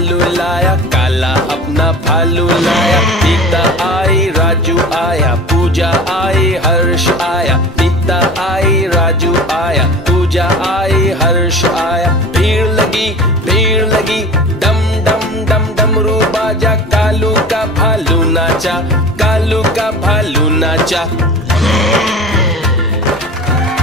भालू लाया, काला अपना भालू लाया। नीता आई, राजू आया, पूजा आई, हर्ष आया। नीता आई, राजू आया, पूजा आई, हर्ष आया। भीड़ लगी, डम डम डम डमरू बाजा। कालू का भालू नाचा, कालू का भालू नाचा।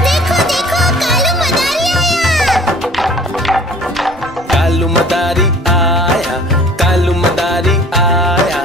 देखो देखो कालू मदारी आया। कालू मदारी आया, कालू मदारी आया।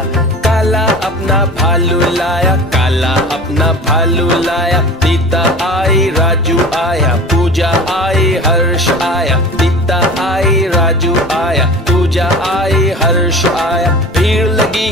काला अपना भालू लाया, काला अपना भालू लाया। नीता आई, राजू आया, पूजा आई, हर्ष आया। नीता आई, राजू आया, पूजा आई, हर्ष आया। भीड़ लगी,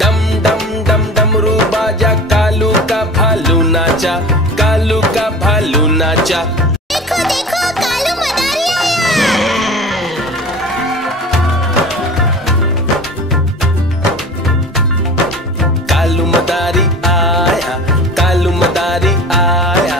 डम डम डम डमरू बाजा। कालू का भालू नाचा, कालू का भालू नाचा। देखो देखो कालू मदारी आया। कालू मदारी आया, कालू मदारी आया।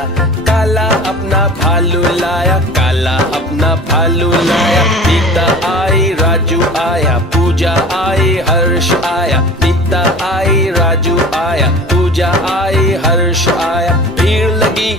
काला अपना भालू लाया, काला अपना भालू लाया। नीता आई, राजू आया, पूजा आई, हर्ष आया। नीता आई, राजू आया, पूजा आई, हर्ष आया। भीड़ लगी,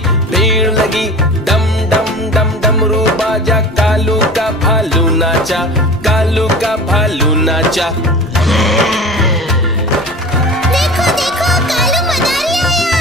डम डम डम डमरू बाजा। कालू का भालू नाचा, कालू का भालू नाचा। देखो देखो कालू मदारी आया।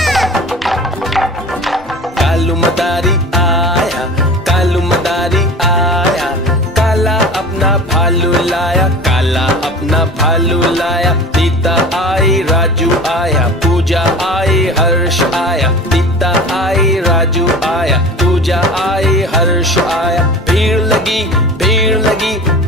कालू मदारी आया, कालू मदारी आया। काला अपना भालू लाया, काला अपना भालू लाया। नीता आई, राजू आया, पूजा आई, हर्ष आया। नीता आई, राजू आया, पूजा आई, हर्ष आया। भीड़ लगी,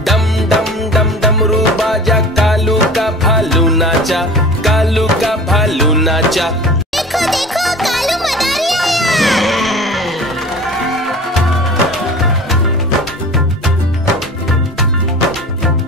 डम डम डम डमरू बाजा। कालू का भालू नाचा, कालू का भालू नाचा। देखो देखो कालू मदारी आया।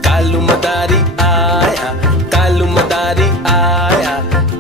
कालू मदारी आया, कालू मदारी आया।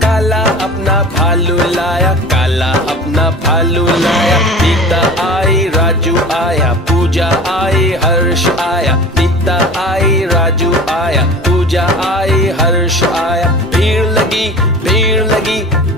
काला अपना भालू लाया, काला अपना भालू लाया। नीता आई, राजू आया, पूजा आई, हर्ष आया। नीता आई, राजू आया, पूजा आई, हर्ष आया। भीड़ लगी,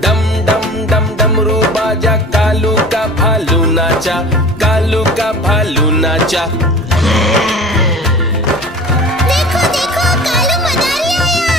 डम डम डम डमरू बाजा। कालू का भालू नाचा, कालू का भालू नाचा। देखो देखो कालू मदारी आया।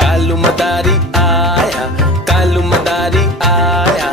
कालू मदारी आया, कालू मदारी आया।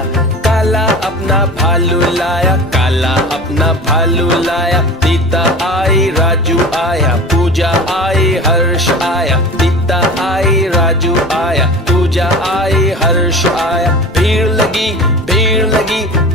काला अपना भालू लाया, काला अपना भालू लाया। नीता आई, राजू आया, पूजा आई, हर्ष आया। नीता आई, राजू आया, पूजा आई, हर्ष आया। भीड़ लगी,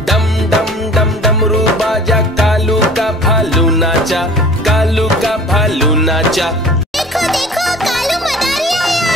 डम डम डम डमरू बाजा। कालू का भालू नाचा, कालू का भालू नाचा। देखो देखो कालू मदारी आया।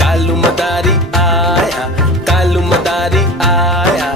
कालू मदारी आया, कालू मदारी आया।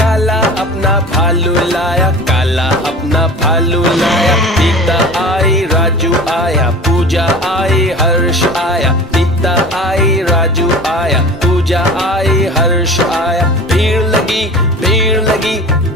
काला अपना भालू लाया, काला अपना भालू लाया। नीता आई, राजू आया, पूजा आई, हर्ष आया। नीता आई, राजू आया, पूजा आई, हर्ष आया। भीड़ लगी,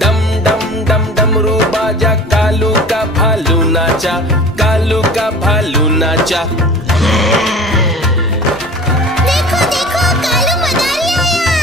डम डम डम डमरू बाजा। कालू का भालू नाचा, कालू का भालू नाचा। देखो देखो कालू मदारी आया।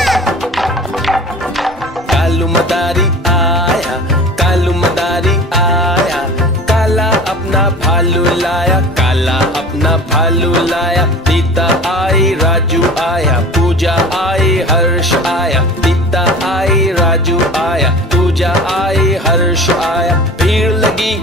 कालू मदारी आया, कालू मदारी आया। काला अपना भालू लाया, काला अपना भालू लाया। नीता आई, राजू आया, पूजा आई, हर्ष आया। नीता आई, राजू आया, पूजा आई, हर्ष आया। भीड़ लगी,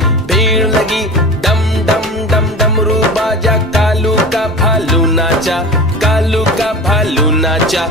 डम डम डम डमरू बाजा। कालू का भालू नाचा, कालू का भालू नाचा।